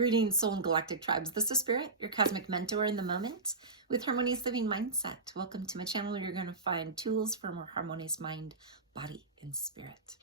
Greetings, soul and galactic tribes. This is Spirit, your cosmic mentor in the moment with Harmonious Living Mindset. Welcome to my channel where you're going to find tools for a more harmonious mind, body, and spirit.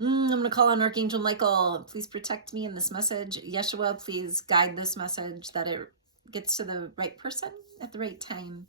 I'm going to call on Archangel Michael. Please protect me in this message. Yeshua, please guide this message that it gets to the right person at the right time.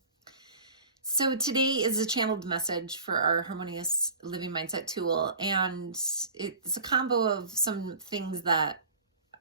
So today is a channeled message for our Harmonious Living Mindset tool, and it's a combo of some things that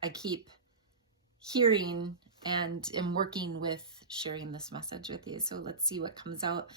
I keep hearing and am working with sharing this message with you. So let's see what comes out.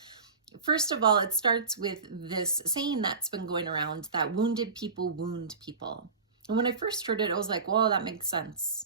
First of all, it starts with this saying that's been going around that wounded people wound people. And when I first heard it, I was like, well, that makes sense.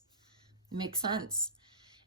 It makes sense.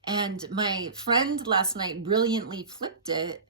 And my friend last night brilliantly flipped it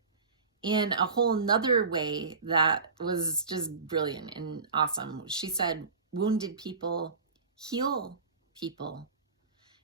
in a whole nother way that was just brilliant and awesome. She said, wounded people heal people.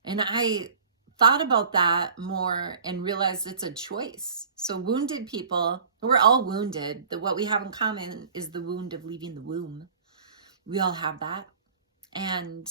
And I thought about that more and realized it's a choice. So wounded people, we're all wounded. What we have in common is the wound of leaving the womb. We all have that. And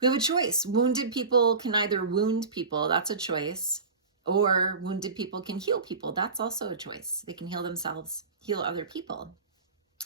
we have a choice. Wounded people can either wound people, that's a choice, or wounded people can heal people. That's also a choice. They can heal themselves, heal other people.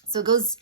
So it goes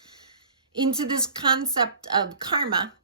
into this concept of karma,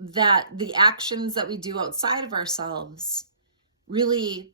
that the actions that we do outside of ourselves really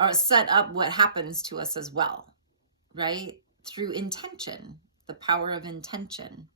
are set up what happens to us as well, right? Through intention, the power of intention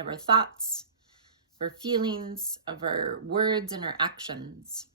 of our thoughts, of our feelings, of our words and our actions.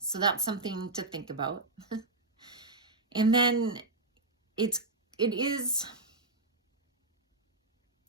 So that's something to think about. And then it is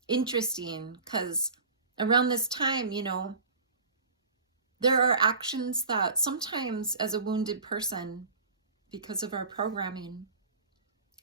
interesting because around this time, there are actions that sometimes as a wounded person, because of our programming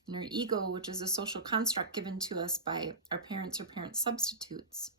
and our ego, which is a social construct given to us by our parents or parent substitutes,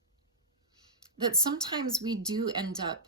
that sometimes we do end up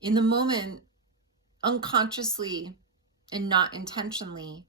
in the moment unconsciously and not intentionally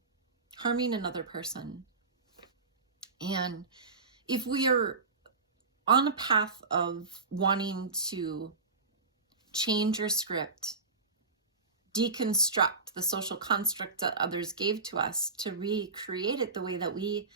harming another person. And if we are on a path of wanting to change our script, deconstruct the social construct that others gave to us to recreate it the way that we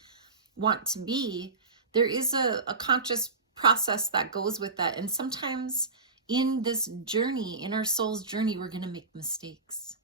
want to be, there is a conscious process that goes with that. And sometimes in this journey, in our soul's journey, we're going to make mistakes.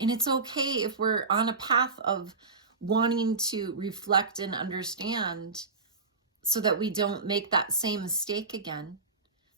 And it's okay if we're on a path of wanting to reflect and understand so that we don't make that same mistake again.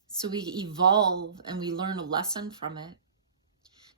So we evolve and we learn a lesson from it.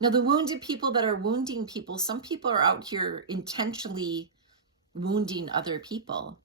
Now, the wounded people that are wounding people, some people are out here intentionally wounding other people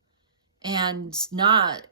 and not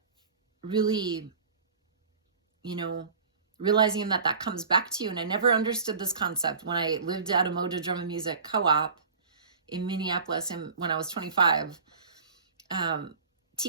really, realizing that comes back to you. And I never understood this concept when I lived at a Moda Drum and Music co-op in Minneapolis when I was 25.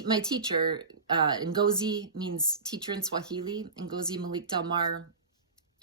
My teacher, Ngozi means teacher in Swahili. Ngozi Malik Delmar,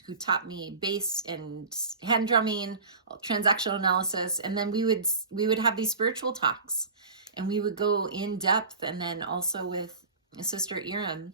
who taught me bass and hand drumming, transactional analysis. And then we would have these spiritual talks and we would go in depth. And then also with Sister Erin,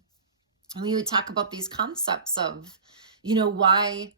and we would talk about these concepts of, why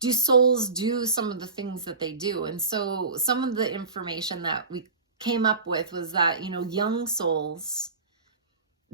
do souls do some of the things that they do? And so some of the information that we came up with was that, young souls,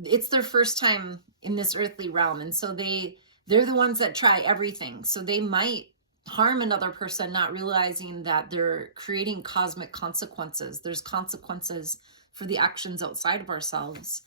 it's their first time in this earthly realm. And so they're the ones that try everything. So they might harm another person, not realizing that they're creating cosmic consequences. There's consequences for the actions outside of ourselves.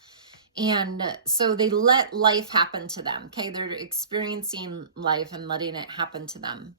And so they let life happen to them. Okay. They're experiencing life and letting it happen to them.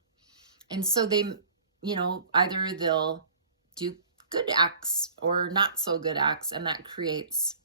And so they, either they'll do good acts or not so good acts, and that creates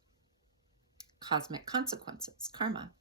cosmic consequences, karma.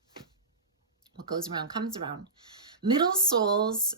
What goes around comes around. Middle souls,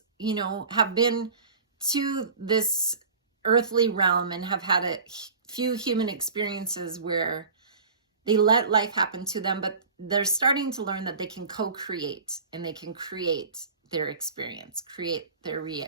have been to this earthly realm and have had a few human experiences where they let life happen to them, but they're starting to learn that they can co-create and they can create their experience,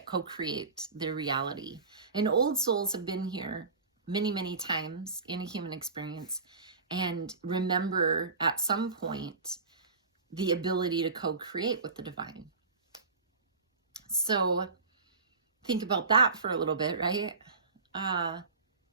co-create their reality. And old souls have been here many, many times in a human experience and remember at some point the ability to co-create with the divine. So think about that for a little bit, right?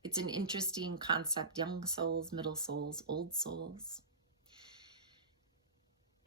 It's an interesting concept, young souls, middle souls, old souls.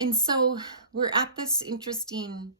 And so we're at this interesting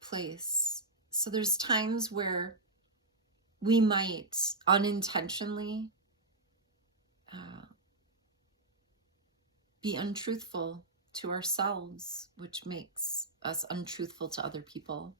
place. So there's times where we might unintentionally be untruthful to ourselves, which makes us untruthful to other people.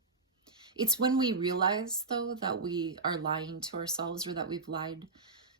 It's when we realize, though, that we are lying to ourselves or that we've lied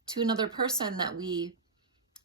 to another person that we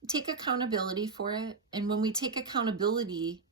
take accountability for it. And when we take accountability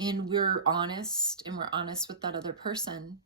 and we're honest with that other person,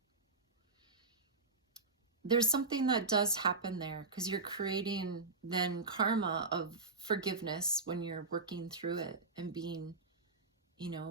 there's something that does happen there, because you're creating then karma of forgiveness when you're working through it and being,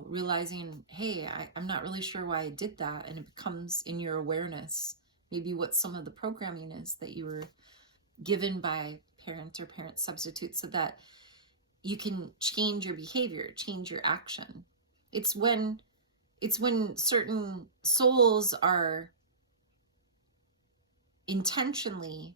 realizing, hey, I'm not really sure why I did that. And it becomes in your awareness, maybe what some of the programming is that you were given by parent or parent substitute, so that you can change your behavior, change your action. It's when certain souls are intentionally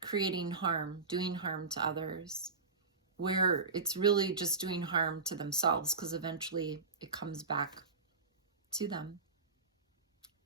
creating harm, doing harm to others, where it's really just doing harm to themselves, because eventually it comes back to them.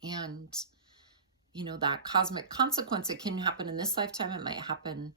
And, that cosmic consequence, it can happen in this lifetime, it might happen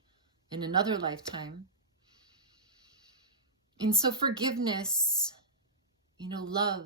in another lifetime. And so forgiveness, love,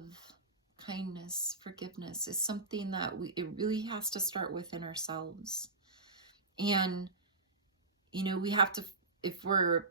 kindness, forgiveness is something that it really has to start within ourselves. And, we have to, if we're,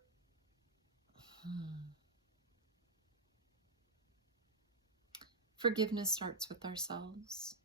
forgiveness starts with ourselves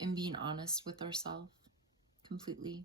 and being honest with ourselves completely.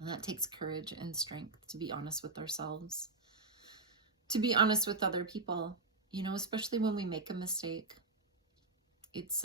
And that takes courage and strength to be honest with ourselves, to be honest with other people, especially when we make a mistake. It's,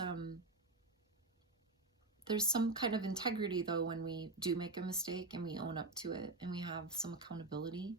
there's some kind of integrity, though, when we do make a mistake and we own up to it and we have some accountability,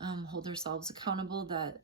hold ourselves accountable, that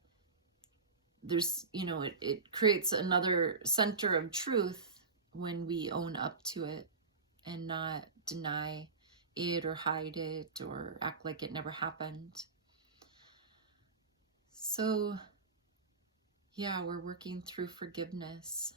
there's, it creates another center of truth when we own up to it and not deny it or hide it or act like it never happened. So, yeah, we're working through forgiveness.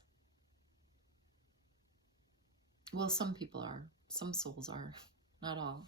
Well, some people are, some souls are, not all.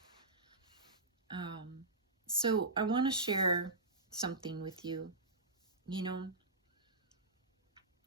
So I want to share something with you.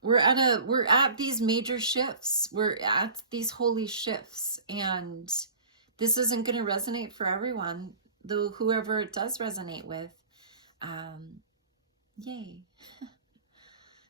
We're at these major shifts. We're at these holy shifts, and this isn't going to resonate for everyone, though whoever it does resonate with, yay.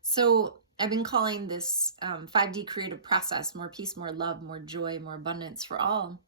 So I've been calling this 5D creative process, more peace, more love, more joy, more abundance for all,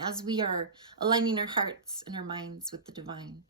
as we are aligning our hearts and our minds with the divine.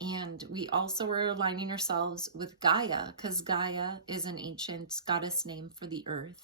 And we also are aligning ourselves with Gaia, because Gaia is an ancient goddess name for the earth.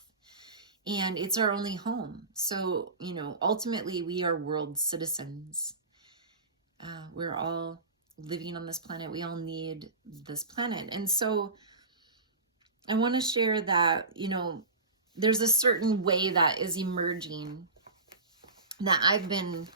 And it's our only home. So, ultimately we are world citizens. We're all living on this planet. We all need this planet. And so I want to share that, there's a certain way that is emerging that I've been,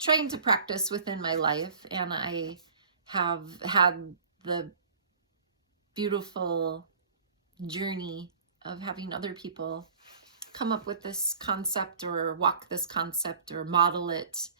trying to practice within my life. And I have had the beautiful journey of having other people come up with this concept or walk this concept or model it.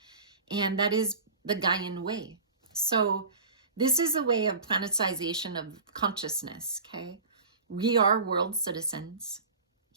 And that is the Gaian way. So this is a way of planetization of consciousness, okay? We are world citizens.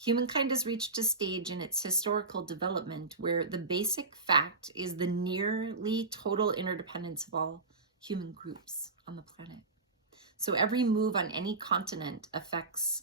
Humankind has reached a stage in its historical development where the basic fact is the nearly total interdependence of all human groups on the planet. So every move on any continent affects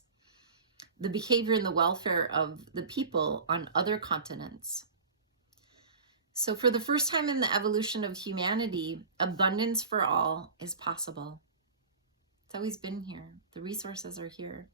the behavior and the welfare of the people on other continents. So for the first time in the evolution of humanity, abundance for all is possible. It's always been here. The resources are here.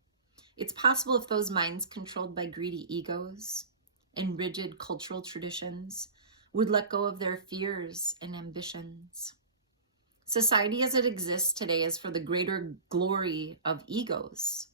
It's possible if those minds controlled by greedy egos and rigid cultural traditions would let go of their fears and ambitions. Society as it exists today is for the greater glory of egos.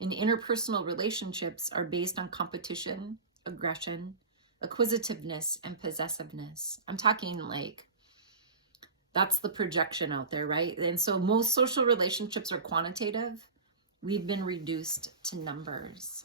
And interpersonal relationships are based on competition, aggression, acquisitiveness, and possessiveness. I'm talking like that's the projection out there, right? And so most social relationships are quantitative. We've been reduced to numbers,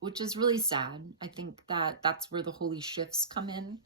which is really sad. I think that that's where the holy shifts come in,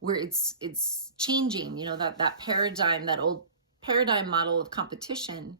where it's changing, you know, that paradigm, that old paradigm model of competition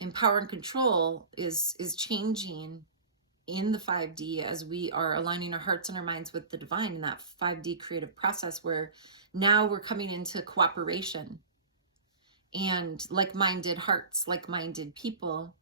and power and control is changing in the 5D as we are aligning our hearts and our minds with the divine in that 5D creative process, where now we're coming into cooperation and like-minded hearts, like-minded people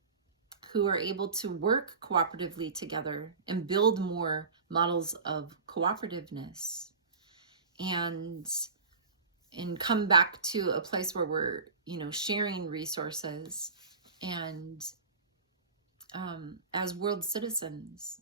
who are able to work cooperatively together and build more models of cooperativeness and come back to a place where we're, you know, sharing resources and as world citizens,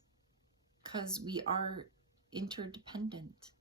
because we are interdependent.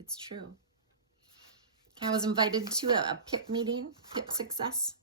It's true. I was invited to a PIP meeting, PIP Success,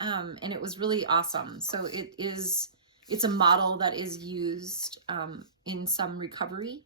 and it was really awesome. So it's a model that is used in some recovery,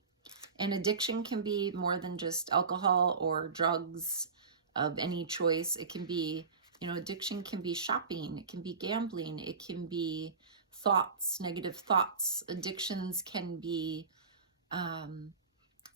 and addiction can be more than just alcohol or drugs of any choice. It can be, you know, addiction can be shopping, it can be gambling, it can be thoughts, negative thoughts. Addictions can be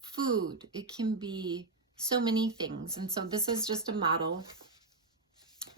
food, it can be so many things. And so this is just a model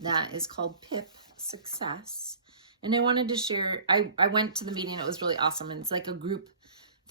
that is called PIP Success. And I wanted to share, I went to the meeting, it was really awesome. And it's like a group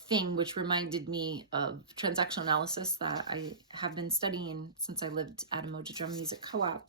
thing, which reminded me of transactional analysis that I have been studying since I lived at Emoji Drum Music Co-op.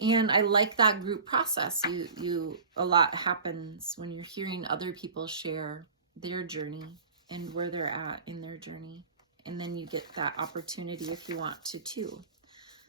And I like that group process. A lot happens when you're hearing other people share their journey and where they're at in their journey. And then you get that opportunity if you want to too.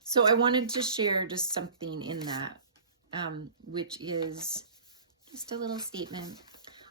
So I wanted to share just something in that, which is just a little statement.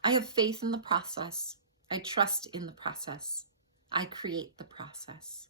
I have faith in the process. I trust in the process. I create the process.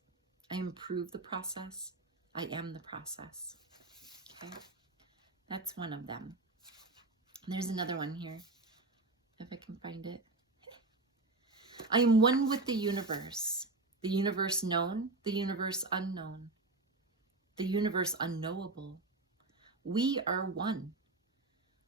I improve the process. I am the process. Okay, that's one of them. And there's another one here, if I can find it. I am one with the universe known, the universe unknown, the universe unknowable. We are one.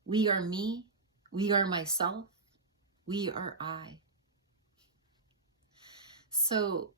We are me. We are myself. We are I. So,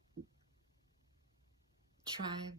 tribe,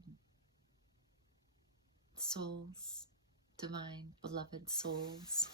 souls, divine, beloved souls.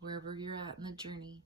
Wherever you're at in the journey,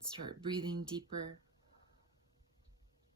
start breathing deeper.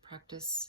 Practice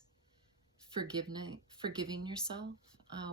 forgiving yourself.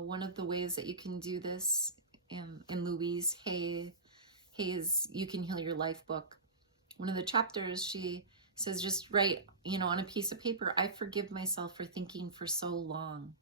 One of the ways that you can do this in Louise Hay's You Can Heal Your Life book, one of the chapters, she says, just write, you know, on a piece of paper, I forgive myself for thinking for so long.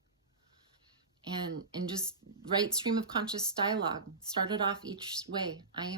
And just write stream of conscious dialogue. Start it off each way. I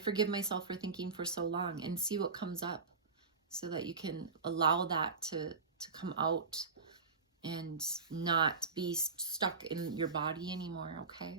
forgive myself for thinking for so long, and see what comes up so that you can allow that to come out and not be stuck in your body anymore, okay?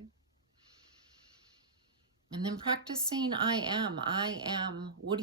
And then practice saying, I am. What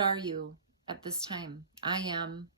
are you at this time? I am.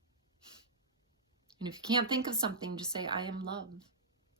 And if you can't think of something, just say, I am love.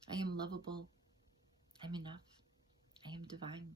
I am lovable. I'm enough. I am divine.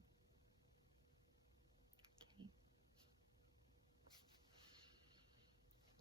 Okay.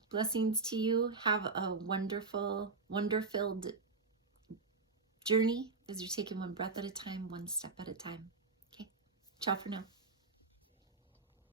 Blessings to you. Have a wonderful, wonder-filled journey as you're taking one breath at a time, one step at a time. Okay. Ciao for now.